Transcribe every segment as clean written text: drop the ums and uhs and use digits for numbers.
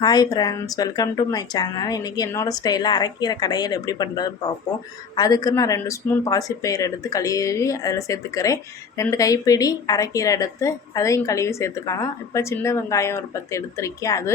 Hi friends, welcome to my channel. இன்றைக்கி என்னோடய ஸ்டைலில் அரைக்கீரை கடையில் எப்படி பண்ணுறதுன்னு பார்ப்போம். அதுக்கு நான் 2 ஸ்பூன் பாசிப்பயிறு எடுத்து கழுவி அதில் சேர்த்துக்கிறேன். 2 கைப்பிடி அரைக்கீரை எடுத்து அதையும் கழுவி சேர்த்துக்கலாம். இப்போ சின்ன வெங்காயம் ஒரு 10 எடுத்துருக்கேன். அது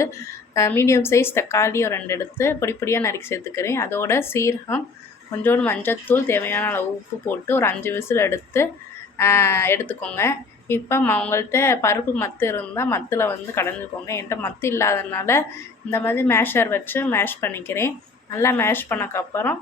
மீடியம் சைஸ் தக்காளி ஒரு 2 எடுத்து பொடி பொடியாக நறுக்கி சேர்த்துக்கிறேன். அதோட சீரகம், கொஞ்சோண்டு மஞ்சத்தூள், தேவையான அளவு உப்பு போட்டு ஒரு 5 விசில் எடுத்துக்கோங்க. இப்போ உங்கள்கிட்ட பருப்பு மத்து இருந்தால் மத்தில் கடைஞ்சிக்கோங்க. என்கிட்ட மத்து இல்லாததுனால இந்த மாதிரி மேஷர் வச்சு மேஷ் பண்ணிக்கிறேன். நல்லா மேஷ் பண்ணக்கப்புறம்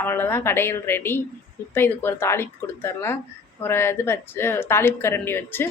அவ்வளோதான், கடையில் ரெடி. இப்போ இதுக்கு ஒரு தாளிப்பு கொடுத்துடலாம். ஒரு இது வச்சு தாளிப்பு கரண்டி வச்சு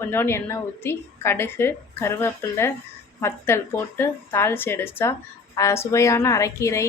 கொஞ்சோண்டு எண்ணெய் ஊற்றி கடுகு, கருவேப்பிலை, வத்தல் போட்டு தாளித்து எடுத்தா சுவையான அரைக்கீரை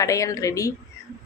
கடையில் ரெடி.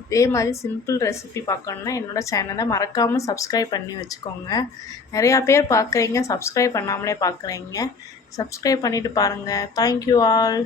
இதே மாதிரி சிம்பிள் ரெசிபி பார்க்கணுன்னா என்னோடய சேனலை மறக்காமல் சப்ஸ்கிரைப் பண்ணி வச்சுக்கோங்க. நிறையா பேர் பார்க்குறீங்க, சப்ஸ்கிரைப் பண்ணாமலே பார்க்குறீங்க. சப்ஸ்கிரைப் பண்ணிவிட்டு பாருங்கள். Thank you all.